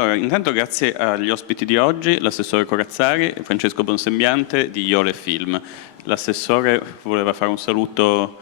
Allora, intanto grazie agli ospiti di oggi, l'assessore Corazzari e Francesco Bonsembiante di Iole Film. L'assessore voleva fare un saluto.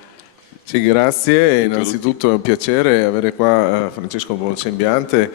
Sì, grazie. Innanzitutto è un piacere avere qua Francesco Bonsembiante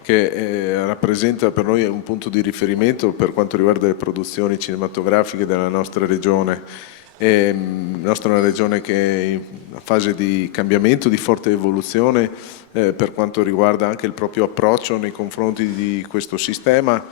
che rappresenta per noi un punto di riferimento per quanto riguarda le produzioni cinematografiche della nostra regione. La nostra è una regione che è in una fase di cambiamento, di forte evoluzione per quanto riguarda anche il proprio approccio nei confronti di questo sistema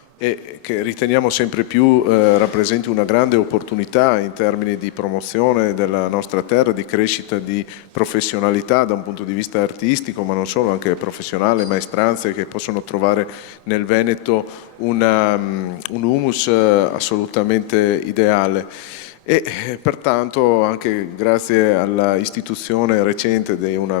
e che riteniamo sempre più rappresenti una grande opportunità in termini di promozione della nostra terra, di crescita di professionalità da un punto di vista artistico, ma non solo, anche professionale, maestranze che possono trovare nel Veneto un humus assolutamente ideale. E pertanto anche grazie alla istituzione recente di una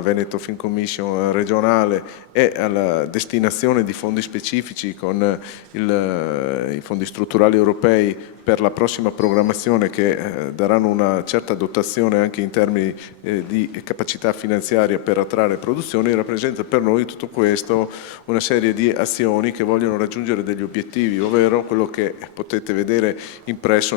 Veneto Film Commission regionale e alla destinazione di fondi specifici con i fondi strutturali europei per la prossima programmazione che daranno una certa dotazione anche in termini di capacità finanziaria per attrarre produzioni, rappresenta per noi tutto questo una serie di azioni che vogliono raggiungere degli obiettivi, ovvero quello che potete vedere impresso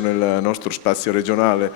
nel nostro spazio regionale,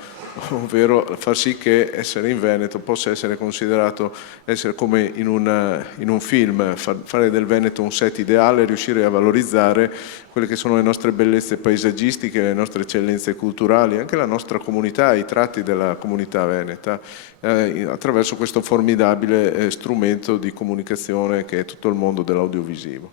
ovvero far sì che essere in Veneto possa essere considerato essere come in un film, fare del Veneto un set ideale, riuscire a valorizzare quelle che sono le nostre bellezze paesaggistiche, le nostre eccellenze culturali, anche la nostra comunità, i tratti della comunità veneta, attraverso questo formidabile strumento di comunicazione che è tutto il mondo dell'audiovisivo.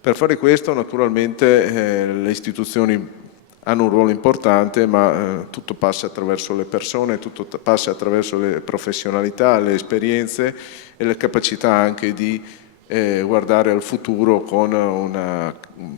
Per fare questo naturalmente le istituzioni hanno un ruolo importante, ma tutto passa attraverso le persone, tutto passa attraverso le professionalità, le esperienze e le capacità anche di guardare al futuro con una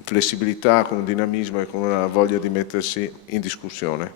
flessibilità, con un dinamismo e con una voglia di mettersi in discussione.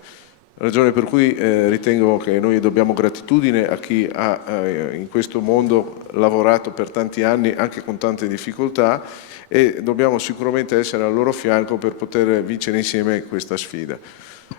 Ragione per cui ritengo che noi dobbiamo gratitudine a chi ha in questo mondo lavorato per tanti anni, anche con tante difficoltà, e dobbiamo sicuramente essere al loro fianco per poter vincere insieme questa sfida.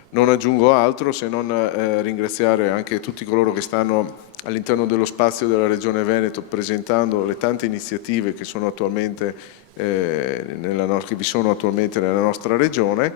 Non aggiungo altro se non ringraziare anche tutti coloro che stanno all'interno dello spazio della Regione Veneto presentando le tante iniziative che sono attualmente che vi sono attualmente nella nostra regione,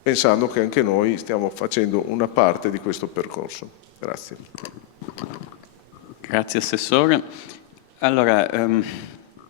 pensando che anche noi stiamo facendo una parte di questo percorso. Grazie. Grazie Assessore. Allora,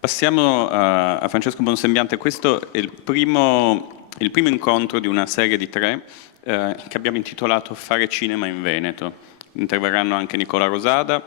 passiamo a Francesco Bonsembiante. Questo è il primo incontro di una serie di 3 che abbiamo intitolato Fare cinema in Veneto. Interverranno anche Nicola Rosada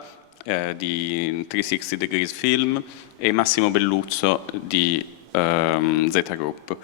di 360 Degrees Film e Massimo Belluzzo di Z Group.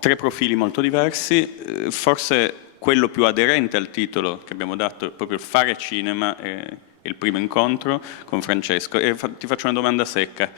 3 profili molto diversi, forse quello più aderente al titolo che abbiamo dato è proprio Fare cinema, è il primo incontro con Francesco. E ti faccio una domanda secca,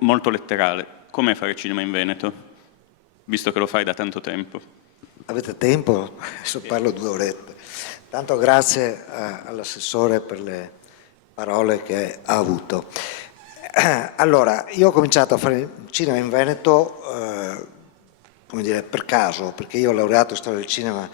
molto letterale. Com'è fare cinema in Veneto, visto che lo fai da tanto tempo? Avete tempo? Adesso parlo 2 orette. Tanto grazie all'assessore per le parole che ha avuto. Allora, io ho cominciato a fare cinema in Veneto, come dire, per caso, perché io ho laureato in storia del cinema,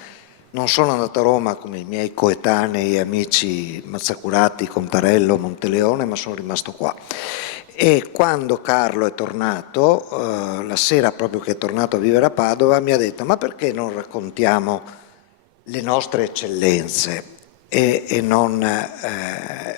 non sono andato a Roma come i miei coetanei e amici Mazzacurati, Contarello, Monteleone, ma sono rimasto qua. E quando Carlo è tornato, la sera proprio che è tornato a vivere a Padova, mi ha detto: ma perché non raccontiamo le nostre eccellenze e non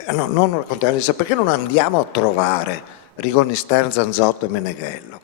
raccontiamo, perché non andiamo a trovare Rigoni, Stern, Zanzotto e Meneghello?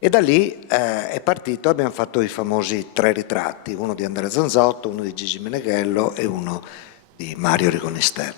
E da lì è partito, abbiamo fatto i famosi 3 ritratti, uno di Andrea Zanzotto, uno di Gigi Meneghello e uno di Mario Rigoni Stern.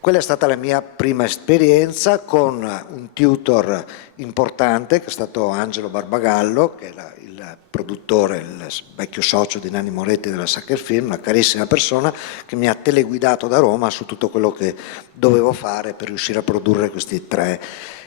Quella è stata la mia prima esperienza con un tutor importante che è stato Angelo Barbagallo, che è il produttore, il vecchio socio di Nanni Moretti della Sacher Film, una carissima persona che mi ha teleguidato da Roma su tutto quello che dovevo fare per riuscire a produrre questi 3.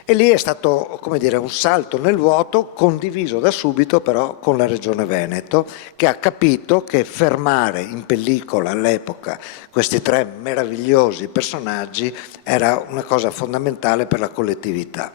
E lì è stato, come dire, un salto nel vuoto condiviso da subito però con la Regione Veneto, che ha capito che fermare in pellicola all'epoca questi 3 meravigliosi personaggi era una cosa fondamentale per la collettività.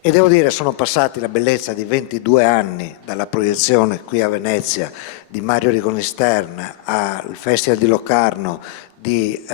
E devo dire, sono passati la bellezza di 22 anni dalla proiezione qui a Venezia di Mario Rigoni Stern al Festival di Locarno di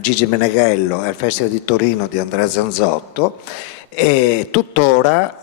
Gigi Meneghello e al Festival di Torino di Andrea Zanzotto, E tuttora,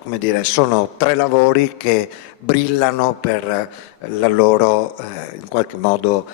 come dire, sono 3 lavori che brillano per la loro, in qualche modo,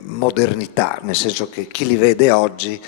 modernità, nel senso che chi li vede oggi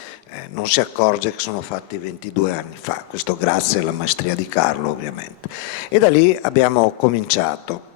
non si accorge che sono fatti 22 anni fa, questo grazie alla maestria di Carlo ovviamente. E da lì abbiamo cominciato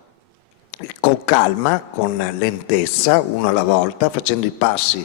con calma, con lentezza, uno alla volta, facendo i passi,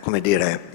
come dire,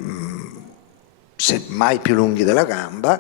se mai più lunghi della gamba,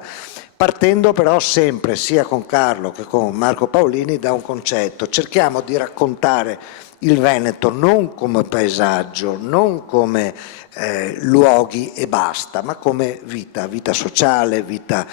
partendo però sempre, sia con Carlo che con Marco Paolini, da un concetto. Cerchiamo di raccontare il Veneto non come paesaggio, non come luoghi e basta, ma come vita sociale, vita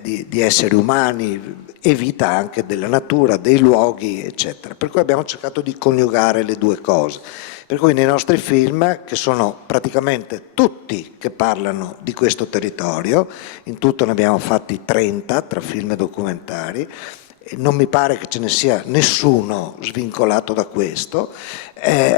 di esseri umani e vita anche della natura, dei luoghi, eccetera. Per cui abbiamo cercato di coniugare le due cose. Per cui nei nostri film, che sono praticamente tutti che parlano di questo territorio, in tutto ne abbiamo fatti 30 tra film e documentari, non mi pare che ce ne sia nessuno svincolato da questo,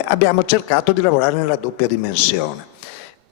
abbiamo cercato di lavorare nella doppia dimensione.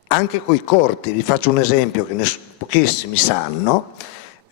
Anche coi corti, vi faccio un esempio che pochissimi sanno,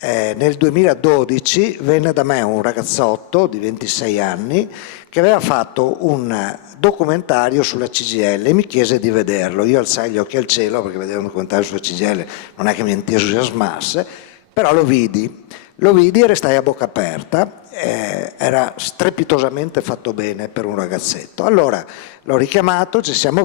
nel 2012 venne da me un ragazzotto di 26 anni che aveva fatto un documentario sulla CGIL e mi chiese di vederlo. Io alzai gli occhi al cielo perché vedere un documentario sulla CGIL non è che mi entusiasmasse, però lo vidi e restai a bocca aperta, era strepitosamente fatto bene per un ragazzetto. Allora l'ho richiamato, ci siamo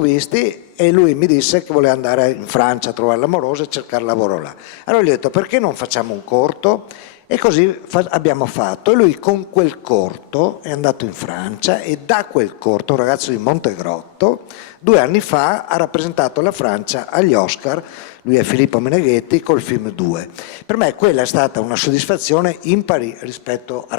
visti e lui mi disse che voleva andare in Francia a trovare l'amorosa e cercare lavoro là. Allora gli ho detto perché non facciamo un corto? E così abbiamo fatto. E lui con quel corto è andato in Francia e da quel corto, un ragazzo di Montegrotto, 2 anni fa ha rappresentato la Francia agli Oscar. Lui è Filippo Meneghetti col film 2. Per me quella è stata una soddisfazione impari rispetto al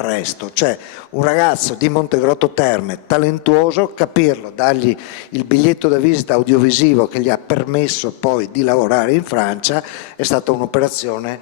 resto, cioè un ragazzo di Montegrotto Terme, talentuoso, capirlo, dargli il biglietto da visita audiovisivo che gli ha permesso poi di lavorare in Francia, è stata un'operazione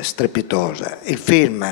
strepitosa. Il film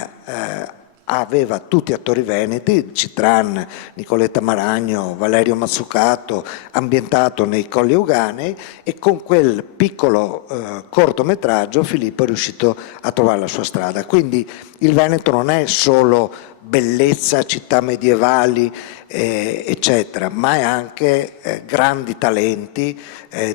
aveva tutti attori veneti, Citran, Nicoletta Maragno, Valerio Mazzucato, ambientato nei Colli Euganei, e con quel piccolo cortometraggio Filippo è riuscito a trovare la sua strada. Quindi il Veneto non è solo bellezza, città medievali, eccetera, ma è anche grandi talenti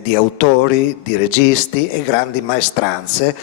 di autori, di registi e grandi maestranze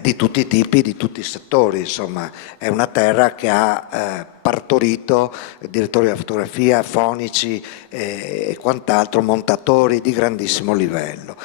di tutti i tipi, di tutti i settori. Insomma, è una terra che ha partorito direttori della fotografia, fonici e quant'altro, montatori di grandissimo livello.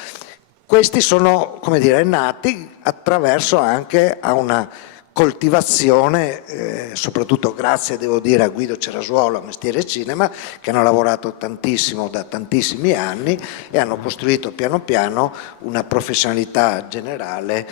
Questi sono, come dire, nati attraverso anche a una coltivazione, soprattutto grazie, devo dire, a Guido Cerasuolo, a Mestiere Cinema, che hanno lavorato tantissimo da tantissimi anni e hanno costruito piano piano una professionalità generale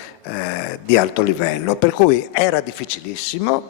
di alto livello. Per cui era difficilissimo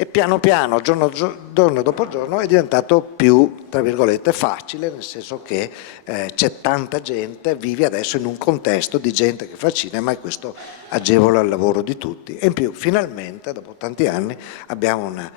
e piano piano, giorno dopo giorno, è diventato più, tra virgolette, facile, nel senso che c'è tanta gente, vivi adesso in un contesto di gente che fa cinema e questo agevola il lavoro di tutti. E in più, finalmente, dopo tanti anni, abbiamo una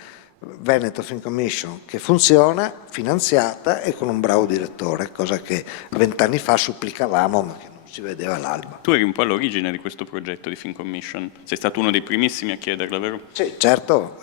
Veneto Film Commission che funziona, finanziata e con un bravo direttore, cosa che 20 anni fa supplicavamo, ma che non si vedeva l'alba. Tu eri un po' all'origine di questo progetto di Film Commission, sei stato uno dei primissimi a chiederla, vero? Sì, certo,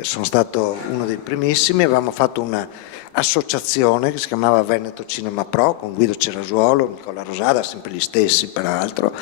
sono stato uno dei primissimi, avevamo fatto un'associazione che si chiamava Veneto Cinema Pro con Guido Cerasuolo, Nicola Rosada, sempre gli stessi peraltro,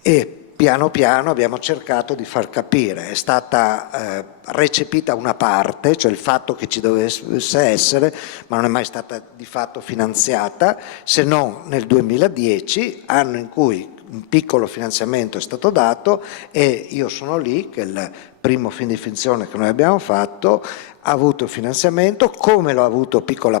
e piano piano abbiamo cercato di far capire, è stata recepita una parte, cioè il fatto che ci dovesse essere, ma non è mai stata di fatto finanziata, se non nel 2010, anno in cui un piccolo finanziamento è stato dato e Io sono lì, che è il primo film di finzione che noi abbiamo fatto, ha avuto il finanziamento, come lo ha avuto Piccola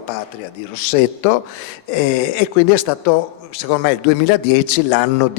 Patria di Rossetto, e quindi è stato, secondo me, il 2010 l'anno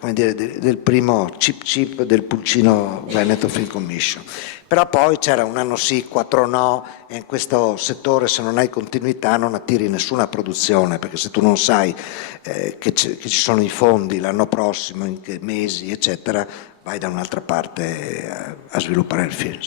come dire, del primo chip del pulcino Veneto Film Commission. Però poi c'era un anno sì, 4 no, e in questo settore se non hai continuità non attiri nessuna produzione, perché se tu non sai che ci sono i fondi l'anno prossimo, in che mesi, eccetera, vai da un'altra parte a sviluppare il film.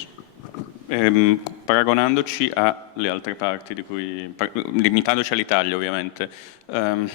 Paragonandoci alle altre parti, limitandoci all'Italia ovviamente,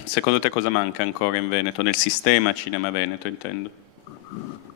secondo te cosa manca ancora in Veneto, nel sistema cinema veneto intendo?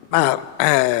Ma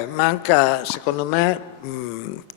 manca, secondo me,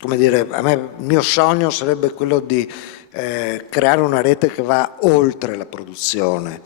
come dire, il mio sogno sarebbe quello di creare una rete che va oltre la produzione,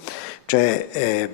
cioè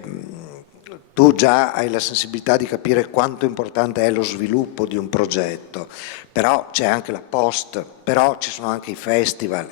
tu già hai la sensibilità di capire quanto importante è lo sviluppo di un progetto, però c'è anche la post, però ci sono anche i festival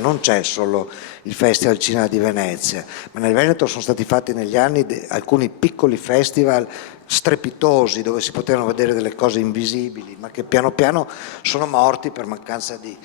non c'è solo il Festival Cinema di Venezia, ma nel Veneto sono stati fatti negli anni alcuni piccoli festival strepitosi dove si potevano vedere delle cose invisibili, ma che piano piano sono morti per mancanza di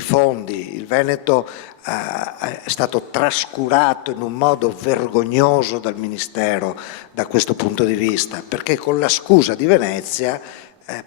fondi. Il Veneto è stato trascurato in un modo vergognoso dal Ministero da questo punto di vista, perché con la scusa di Venezia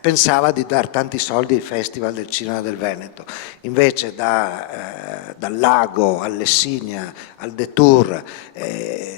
pensava di dar tanti soldi ai festival del cinema del Veneto, invece dal Lago all'Essinia al Detour,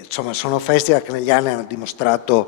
insomma sono festival che negli anni hanno dimostrato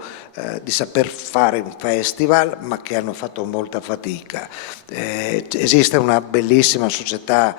di saper fare un festival ma che hanno fatto molta fatica. Esiste una bellissima società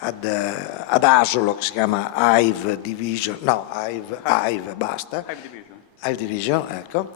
ad Asolo che si chiama Hive Division, no, Hive basta, Hive Division, ecco,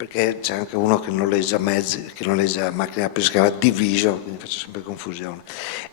perché c'è anche uno che noleggia mezzi, che noleggia macchine da pesca, si chiama Division, quindi faccio sempre confusione.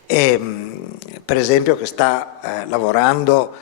Per esempio che sta lavorando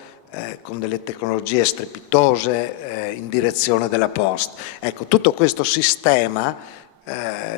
con delle tecnologie strepitose in direzione della post. Ecco, tutto questo sistema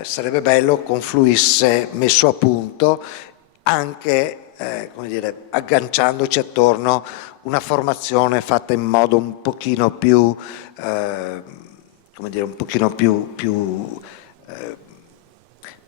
sarebbe bello confluisse messo a punto anche come dire, agganciandoci attorno una formazione fatta in modo un pochino più come dire, un pochino più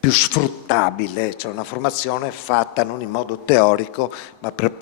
sfruttabile, cioè una formazione fatta non in modo teorico ma per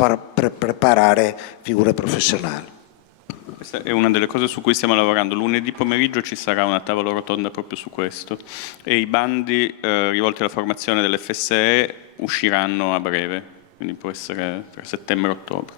preparare figure professionali. Questa è una delle cose su cui stiamo lavorando. Lunedì pomeriggio ci sarà una tavola rotonda proprio su questo e i bandi rivolti alla formazione dell'FSE usciranno a breve, quindi può essere tra settembre e ottobre.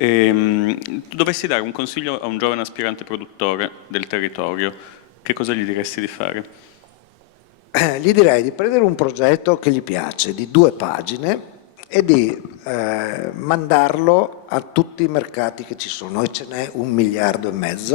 Tu dovessi dare un consiglio a un giovane aspirante produttore del territorio, che cosa gli diresti di fare? Gli direi di prendere un progetto che gli piace, di 2 pagine, e di mandarlo a tutti i mercati che ci sono, e ce n'è 1,5 miliardi,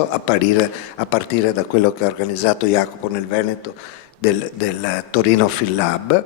a partire da quello che ha organizzato Jacopo nel Veneto del Torino Film Lab,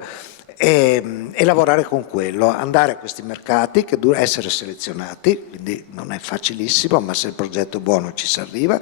e lavorare con quello, andare a questi mercati, essere selezionati, quindi non è facilissimo, ma se il progetto è buono ci si arriva,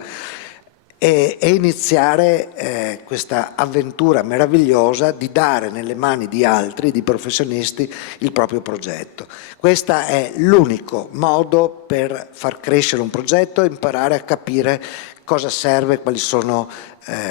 e iniziare questa avventura meravigliosa di dare nelle mani di altri, di professionisti, il proprio progetto. Questo è l'unico modo per far crescere un progetto e imparare a capire cosa serve, quali sono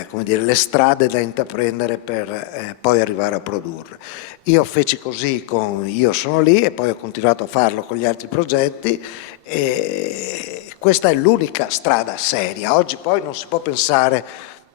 come dire, le strade da intraprendere per poi arrivare a produrre. Io feci così con Io sono lì e poi ho continuato a farlo con gli altri progetti, e questa è l'unica strada seria. Oggi poi non si può pensare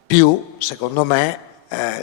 più, secondo me,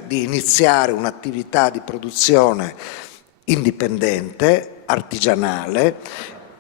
di iniziare un'attività di produzione indipendente, artigianale,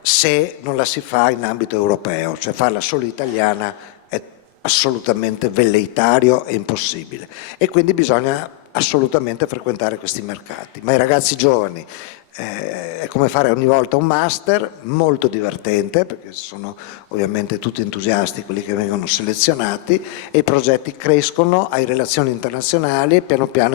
se non la si fa in ambito europeo, cioè farla solo italiana è assolutamente velleitario e impossibile, e quindi bisogna assolutamente frequentare questi mercati. Ma i ragazzi giovani è come fare ogni volta un master, molto divertente perché sono ovviamente tutti entusiasti quelli che vengono selezionati, e i progetti crescono, hai relazioni internazionali e piano piano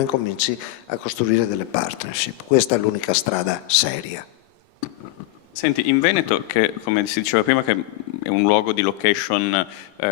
incominci a costruire delle partnership. Questa è l'unica strada seria. Senti, in Veneto, che come si diceva prima, che è un luogo di location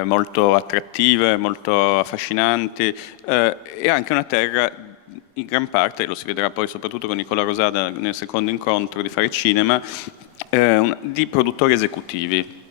molto attrattive, molto affascinanti, è anche una terra in gran parte, lo si vedrà poi soprattutto con Nicola Rosada nel secondo incontro di Fare Cinema, di produttori esecutivi.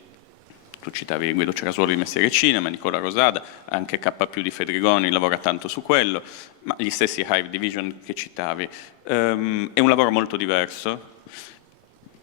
Tu citavi Guido Cerasuolo di Mestiere Cinema, Nicola Rosada, anche K+ di Fedrigoni lavora tanto su quello, ma gli stessi Hive Division che citavi. È un lavoro molto diverso.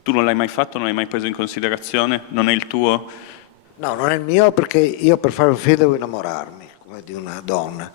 Tu non l'hai mai fatto, non l'hai mai preso in considerazione? Non è il tuo? No, non è il mio, perché io per fare un film devo innamorarmi, come di una donna.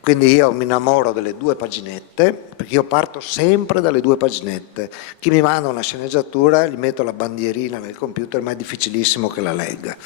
Quindi io mi innamoro delle 2 paginette, perché io parto sempre dalle 2 paginette. Chi mi manda una sceneggiatura, gli metto la bandierina nel computer, ma è difficilissimo che la legga.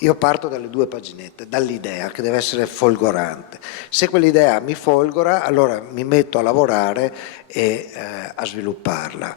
Io parto dalle 2 paginette, dall'idea che deve essere folgorante. Se quell'idea mi folgora, allora mi metto a lavorare e a svilupparla.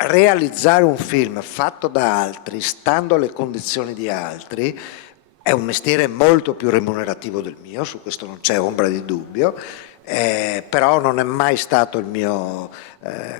Realizzare un film fatto da altri, stando alle condizioni di altri, è un mestiere molto più remunerativo del mio, su questo non c'è ombra di dubbio, però non è mai stato il mio,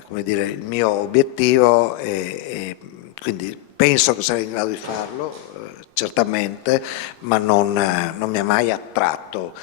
come dire, il mio obiettivo e quindi penso che sarei in grado di farlo, certamente, ma non mi ha mai attratto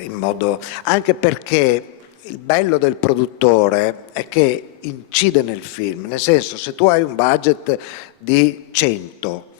in modo... Anche perché il bello del produttore è che incide nel film, nel senso, se tu hai un budget di 100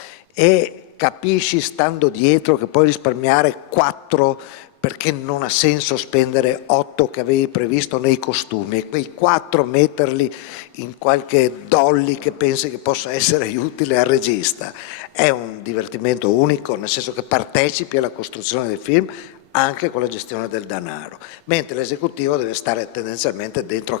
e capisci stando dietro che puoi risparmiare 4 perché non ha senso spendere 8 che avevi previsto nei costumi e quei 4 metterli in qualche dolly che pensi che possa essere utile al regista, è un divertimento unico, nel senso che partecipi alla costruzione del film anche con la gestione del denaro, mentre l'esecutivo deve stare tendenzialmente dentro a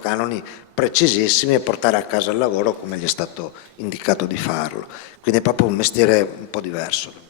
canoni precisissimi e portare a casa il lavoro come gli è stato indicato di farlo, quindi è proprio un mestiere un po' diverso.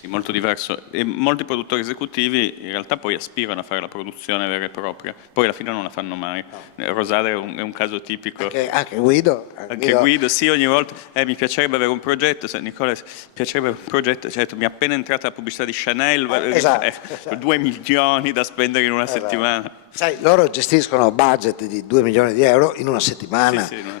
Sì, molto diverso, e molti produttori esecutivi in realtà poi aspirano a fare la produzione vera e propria, poi alla fine non la fanno mai. No. Rosale è un caso tipico. Anche Guido. Anche Guido, sì, ogni volta mi piacerebbe avere un progetto, Nicola, mi piacerebbe un progetto, certo, mi è appena entrata la pubblicità di Chanel, esatto. 2 milioni da spendere in una settimana. Sai, loro gestiscono budget di 2 milioni di euro in una settimana. Sì, in una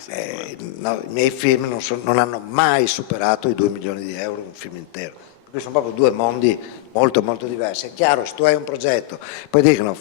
settimana. No, i miei film non hanno mai superato i 2 milioni di euro un film intero. Sono proprio 2 mondi molto molto diversi. È chiaro, se tu hai un progetto, poi dicono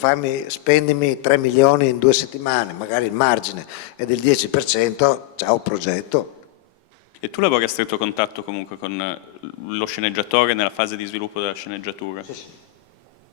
spendimi 3 milioni in 2 settimane, magari il margine è del 10%, ciao progetto. E tu lavori a stretto contatto comunque con lo sceneggiatore nella fase di sviluppo della sceneggiatura? Sì.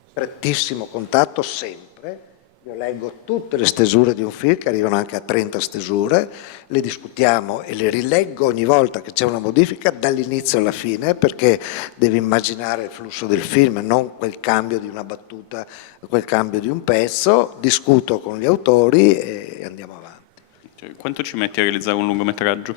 Strettissimo contatto sempre. Io leggo tutte le stesure di un film, che arrivano anche a 30 stesure, le discutiamo e le rileggo ogni volta che c'è una modifica dall'inizio alla fine, perché devi immaginare il flusso del film, non quel cambio di una battuta, quel cambio di un pezzo, discuto con gli autori e andiamo avanti. Cioè, quanto ci metti a realizzare un lungometraggio,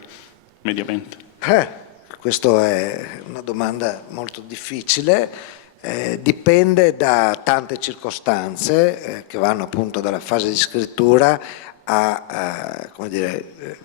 mediamente? Questa è una domanda molto difficile. Dipende da tante circostanze che vanno appunto dalla fase di scrittura come dire,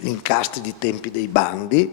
gli incastri di tempi dei bandi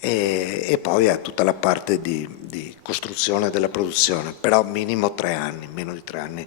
e poi a tutta la parte di costruzione della produzione, però minimo 3 anni, meno di 3 anni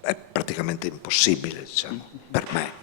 è praticamente impossibile, diciamo, per me.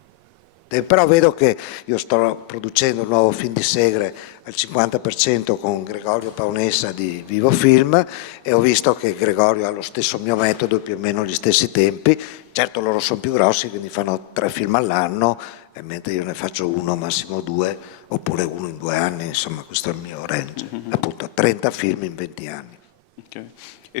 Però vedo che io sto producendo un nuovo film di Segre al 50% con Gregorio Paonessa di Vivo Film e ho visto che Gregorio ha lo stesso mio metodo, più o meno gli stessi tempi. Certo loro sono più grossi, quindi fanno 3 film all'anno, mentre io ne faccio 1, massimo 2, oppure 1 in 2 anni, insomma questo è il mio range, appunto 30 film in 20 anni. Okay. E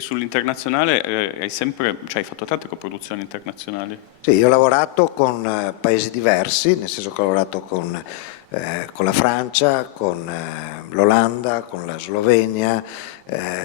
sull'internazionale hai fatto tante coproduzioni internazionali? Sì, io ho lavorato con paesi diversi, nel senso che ho lavorato con la Francia, con l'Olanda, con la Slovenia,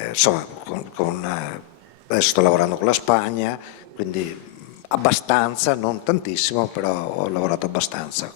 insomma, adesso sto lavorando con la Spagna, quindi abbastanza, non tantissimo, però ho lavorato abbastanza.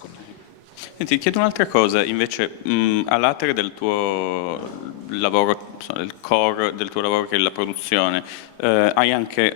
Ti chiedo un'altra cosa, invece, a latere del tuo lavoro, del core del tuo lavoro che è la produzione, hai anche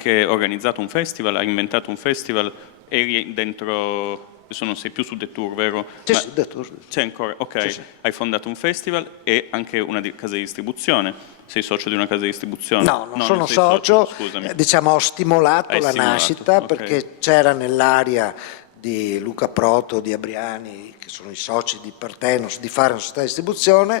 organizzato un festival, hai inventato un festival, eri dentro, adesso non sei più su The Tour, vero? Sì, The Tour. C'è ancora, ok, sì. Hai fondato un festival e anche una casa di distribuzione. Sei socio di una casa di distribuzione? No, non sono socio, diciamo ho stimolato la nascita, okay, perché c'era nell'area di Luca Proto, di Abriani, che sono i soci di Parthenos, di fare una società di distribuzione.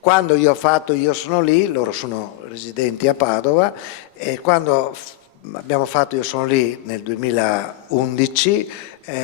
Quando io ho fatto Io sono lì, loro sono residenti a Padova, e quando abbiamo fatto Io sono lì nel 2011,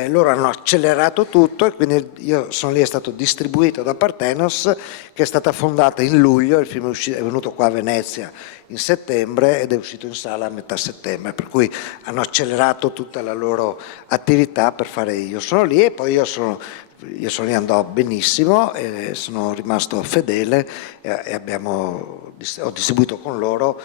loro hanno accelerato tutto e quindi Io sono lì è stato distribuito da Parthenos, che è stata fondata in luglio, il film è venuto qua a Venezia in settembre ed è uscito in sala a metà settembre, per cui hanno accelerato tutta la loro attività per fare Io sono lì, e poi Io sono lì andò benissimo e sono rimasto fedele e ho distribuito con loro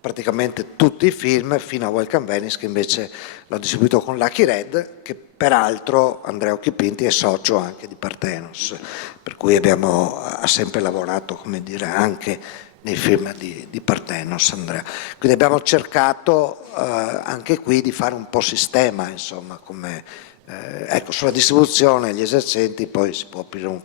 praticamente tutti i film fino a Welcome Venice, che invece l'ho distribuito con Lucky Red, che peraltro Andrea Occhipinti è socio anche di Parthenos, per cui ha sempre lavorato, come dire, anche nei film di Parthenos, Andrea. Quindi abbiamo cercato anche qui di fare un po' sistema, insomma, come ecco, sulla distribuzione e gli esercenti poi si può aprire un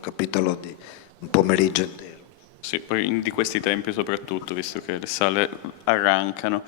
capitolo di un pomeriggio intero. Sì, poi di questi tempi soprattutto, visto che le sale arrancano.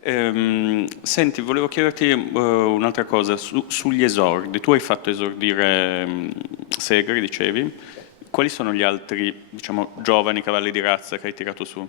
Senti, volevo chiederti un'altra cosa sugli esordi. Tu hai fatto esordire Segre, dicevi. Quali sono gli altri, diciamo, giovani cavalli di razza che hai tirato su?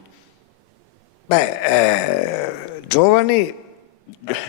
Beh, giovani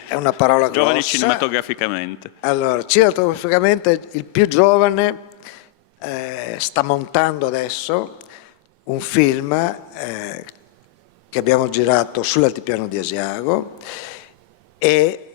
è una parola Giovani grossa. cinematograficamente. Allora, cinematograficamente il più giovane sta montando adesso un film che abbiamo girato sull'altipiano di Asiago e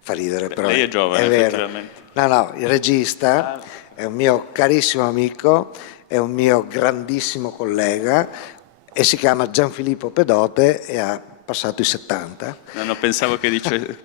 fa ridere, però Lei è giovane, vero. effettivamente. No, il regista è un mio carissimo amico, è un mio grandissimo collega e si chiama Gianfilippo Pedote e ha passato i 70. No, pensavo che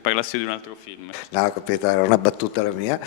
parlassi di un altro film. No, capito, era una battuta la mia.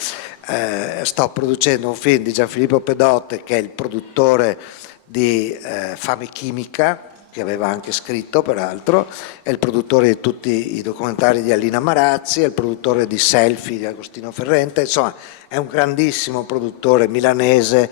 Sto producendo un film di Gianfilippo Pedote, che è il produttore di Fame Chimica, che aveva anche scritto peraltro, è il produttore di tutti i documentari di Alina Marazzi, è il produttore di Selfie di Agostino Ferrente, insomma è un grandissimo produttore milanese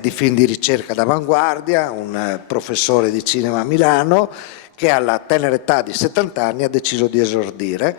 di film di ricerca d'avanguardia, un professore di cinema a Milano, che alla tenera età di 70 anni ha deciso di esordire,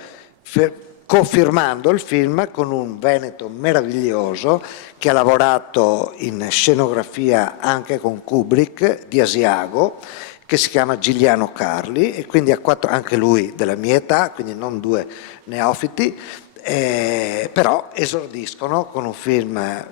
cofirmando il film con un veneto meraviglioso che ha lavorato in scenografia anche con Kubrick di Asiago, che si chiama Giuliano Carli, e quindi ha anche lui della mia età, quindi non due neofiti, però esordiscono con un film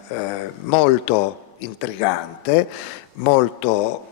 molto intrigante, molto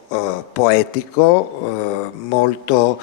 poetico, molto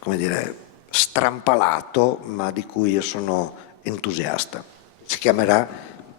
come dire, strampalato, ma di cui io sono entusiasta. Si chiamerà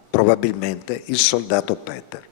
probabilmente Il soldato Peter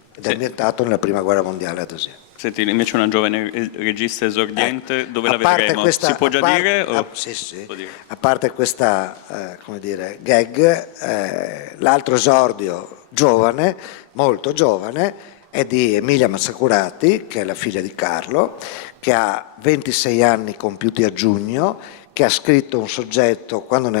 ed è ambientato nella prima guerra mondiale ad Asiago. Senti, invece una giovane regista esordiente, dove la vedremo? Si può già dire? Sì. A parte questa come dire, gag, l'altro esordio giovane, molto giovane, è di Emilia Mazzacurati, che è la figlia di Carlo, che ha 26 anni compiuti a giugno, che ha scritto un soggetto quando ne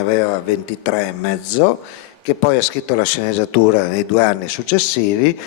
aveva 23 e mezzo, che poi ha scritto la sceneggiatura nei 2 anni successivi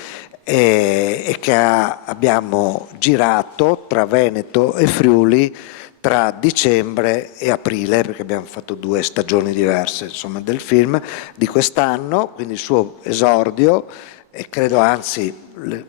e che abbiamo girato tra Veneto e Friuli tra dicembre e aprile, perché abbiamo fatto 2 stagioni diverse, insomma, del film di quest'anno, quindi il suo esordio, e credo anzi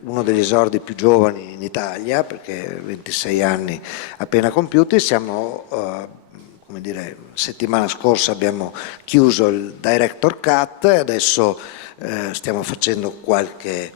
uno degli esordi più giovani in Italia, perché 26 anni appena compiuti. Siamo, come dire, settimana scorsa abbiamo chiuso il director cut e adesso stiamo facendo qualche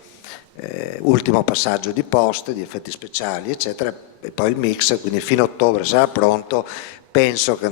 ultimo passaggio di post, di effetti speciali, eccetera, e poi il mix, quindi fino a ottobre sarà pronto. Penso che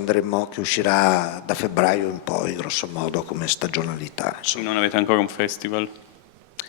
uscirà da febbraio in poi, grosso modo, come stagionalità. Insomma. Non avete ancora un festival?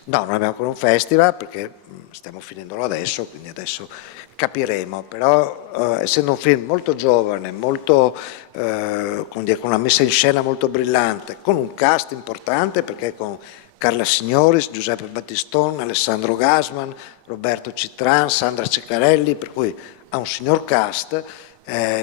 No, non abbiamo ancora un festival perché stiamo finendolo adesso, quindi adesso capiremo, però essendo un film molto giovane, molto, come dire, con una messa in scena molto brillante, con un cast importante perché con Carla Signoris, Giuseppe Battistone, Alessandro Gasman, Roberto Citran, Sandra Ceccarelli, per cui ha un signor cast,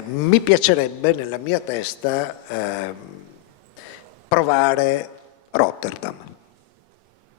mi piacerebbe nella mia testa provare Rotterdam.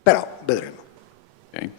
Però vedremo. Okay.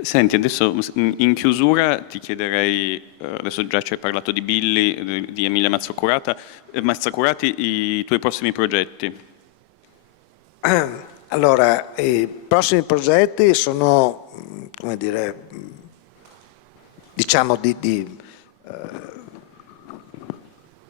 Senti, adesso in chiusura ti chiederei, adesso già ci hai parlato di Billy, di Emilia Mazzacurati, i tuoi prossimi progetti. Allora, i prossimi progetti sono, come dire, diciamo un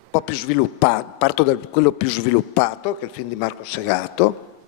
po' più sviluppato, parto da quello più sviluppato, che è il film di Marco Segato,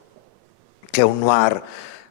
che è un noir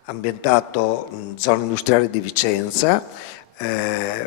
ambientato in zona industriale di Vicenza, è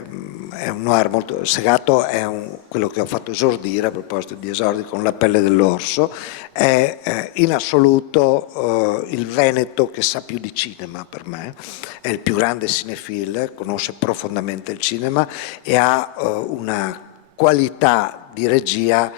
un noir molto... Segato è quello che ho fatto esordire, a proposito di esordi, con La pelle dell'orso, è in assoluto il Veneto che sa più di cinema per me, è il più grande cinefile, conosce profondamente il cinema e ha una qualità di regia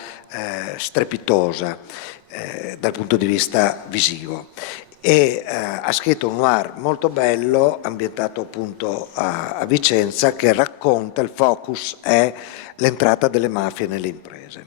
strepitosa dal punto di vista visivo. E ha scritto un noir molto bello ambientato appunto a Vicenza, che racconta, il focus è l'entrata delle mafie nelle imprese.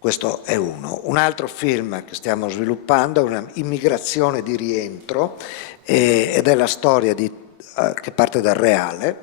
Questo è uno. Un altro film che stiamo sviluppando è una immigrazione di rientro ed è la storia di che parte dal reale,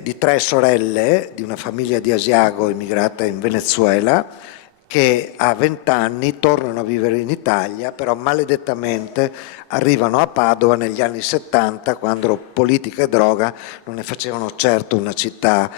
di 3 sorelle di una famiglia di Asiago immigrata in Venezuela, che a 20 anni tornano a vivere in Italia, però maledettamente arrivano a Padova negli anni 70, quando politica e droga non ne facevano certo una città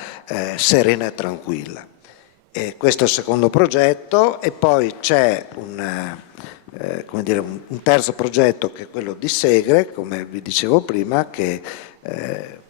serena e tranquilla. E questo è il secondo progetto, e poi c'è un terzo progetto, che è quello di Segre, come vi dicevo prima, che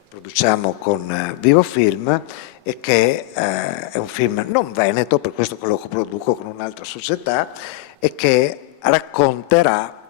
produciamo con Vivo Film, e che è un film non veneto, per questo che lo coproduco con un'altra società, e che racconterà,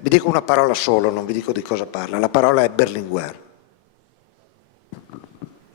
vi dico una parola solo, non vi dico di cosa parla, la parola è Berlinguer.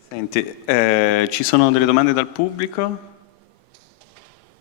Senti, ci sono delle domande dal pubblico?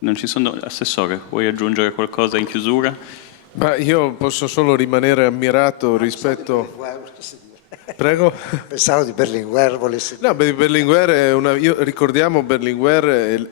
Non ci sono. Assessore, vuoi aggiungere qualcosa in chiusura? Ma io posso solo rimanere ammirato rispetto... Prego? Pensavo di Berlinguer volessi... No, Berlinguer ricordiamo Berlinguer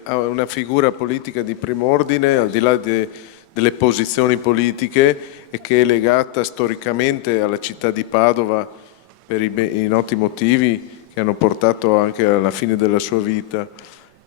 è una figura politica di primo ordine, al di là delle posizioni politiche, e che è legata storicamente alla città di Padova per i noti motivi che hanno portato anche alla fine della sua vita.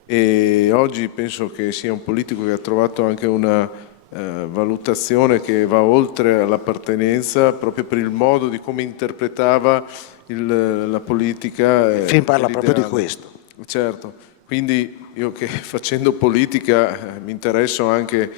E oggi penso che sia un politico che ha trovato anche una valutazione che va oltre all'appartenenza, proprio per il modo di come interpretava la politica. Il film parla proprio di questo. Certo, quindi io che facendo politica mi interesso anche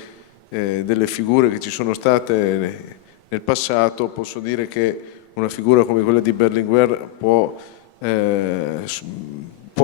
delle figure che ci sono state nel passato, posso dire che una figura come quella di Berlinguer può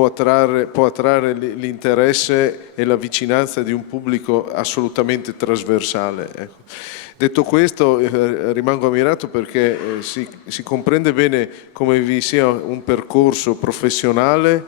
attrarre l'interesse e la vicinanza di un pubblico assolutamente trasversale. Ecco. Detto questo, rimango ammirato perché si comprende bene come vi sia un percorso professionale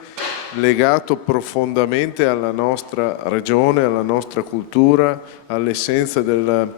legato profondamente alla nostra regione, alla nostra cultura, all'essenza della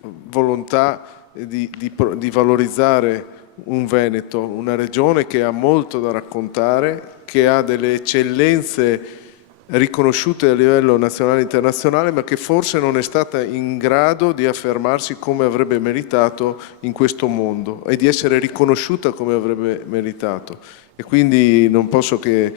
volontà di valorizzare un Veneto, una regione che ha molto da raccontare, che ha delle eccellenze riconosciute a livello nazionale e internazionale, ma che forse non è stata in grado di affermarsi come avrebbe meritato in questo mondo e di essere riconosciuta come avrebbe meritato. E quindi non posso che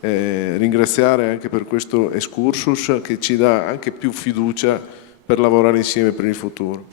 ringraziare anche per questo excursus, che ci dà anche più fiducia per lavorare insieme per il futuro.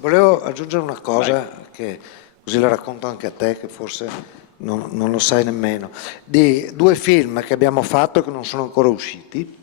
Volevo aggiungere una cosa, che così la racconto anche a te, che forse non lo sai nemmeno, di 2 film che abbiamo fatto e che non sono ancora usciti.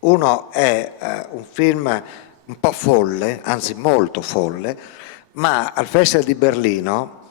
Uno è un film un po' folle, anzi molto folle, ma al Festival di Berlino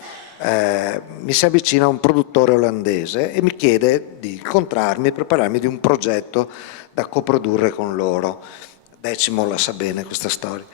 mi si avvicina un produttore olandese e mi chiede di incontrarmi e prepararmi di un progetto da coprodurre con loro. Decimo la sa bene questa storia.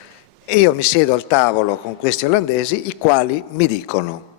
E io mi siedo al tavolo con questi olandesi, i quali mi dicono,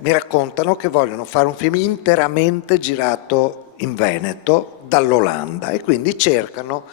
mi raccontano che vogliono fare un film interamente girato in Veneto dall'Olanda, e quindi cercano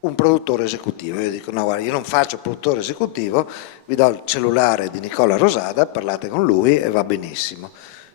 un produttore esecutivo. Io dico, no, guarda, io non faccio produttore esecutivo, vi do il cellulare di Nicola Rosada, parlate con lui e va benissimo.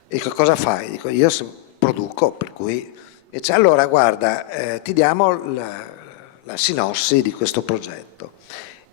E dico, cosa fai? Dico, io produco, per cui... E dice, allora guarda, ti diamo la sinossi di questo progetto.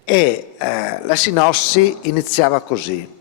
E la sinossi iniziava così: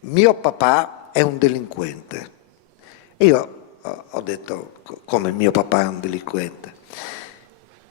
mio papà è un delinquente. E io ho detto, come mio papà è un delinquente?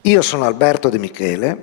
Io sono Alberto De Michele,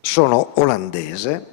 sono olandese,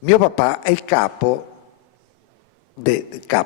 mio papà è il capo,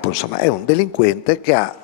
insomma, è un delinquente che ha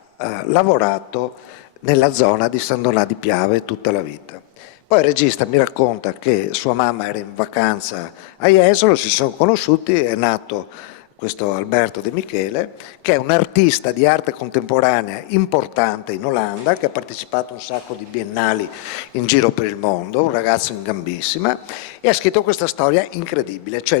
lavorato nella zona di San Donà di Piave tutta la vita. Poi il regista mi racconta che sua mamma era in vacanza a Jesolo, si sono conosciuti, è nato questo Alberto De Michele, che è un artista di arte contemporanea importante in Olanda, che ha partecipato a un sacco di biennali in giro per il mondo, un ragazzo in gambissima, e ha scritto questa storia incredibile. Cioè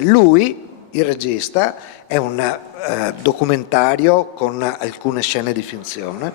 lui, il regista, è un documentario con alcune scene di finzione.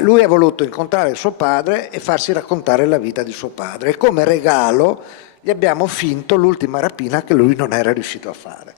Lui ha voluto incontrare suo padre e farsi raccontare la vita di suo padre, e come regalo gli abbiamo finto l'ultima rapina che lui non era riuscito a fare.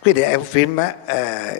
Quindi è un film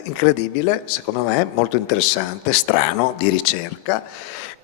incredibile, secondo me, molto interessante, strano, di ricerca,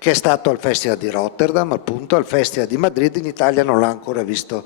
che è stato al Festival di Rotterdam, appunto, al Festival di Madrid. In Italia non l'ha ancora visto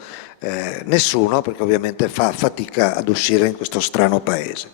nessuno, perché ovviamente fa fatica ad uscire in questo strano paese.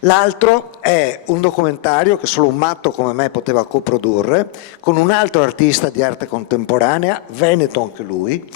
L'altro è un documentario che solo un matto come me poteva coprodurre, con un altro artista di arte contemporanea, veneto anche lui,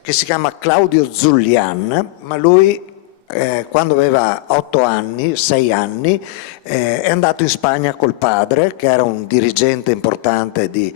che si chiama Claudio Zullian, ma lui quando aveva 8 anni, 6 anni, è andato in Spagna col padre, che era un dirigente importante di,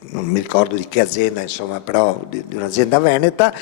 non mi ricordo di che azienda, insomma, però di un'azienda veneta,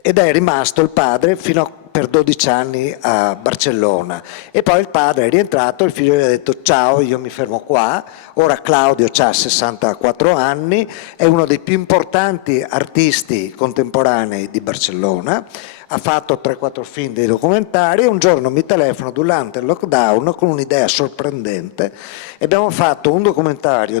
ed è rimasto il padre per 12 anni a Barcellona, e poi il padre è rientrato, il figlio gli ha detto ciao, io mi fermo qua. Ora Claudio ha 64 anni, è uno dei più importanti artisti contemporanei di Barcellona, ha fatto 3-4 film dei documentari, e un giorno mi telefona durante il lockdown con un'idea sorprendente, e abbiamo fatto un documentario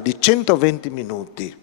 di 120 minuti,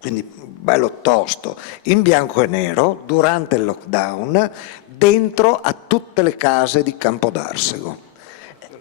quindi bello tosto, in bianco e nero, durante il lockdown, dentro a tutte le case di Campodarsego.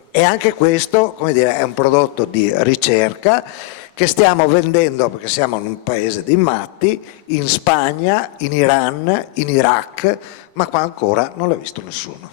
E anche questo, come dire, è un prodotto di ricerca che stiamo vendendo, perché siamo in un paese di matti, in Spagna, in Iran, in Iraq, ma qua ancora non l'ha visto nessuno.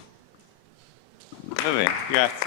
Va bene, grazie.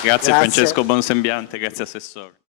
Grazie Francesco Bonsembiante, grazie Assessore.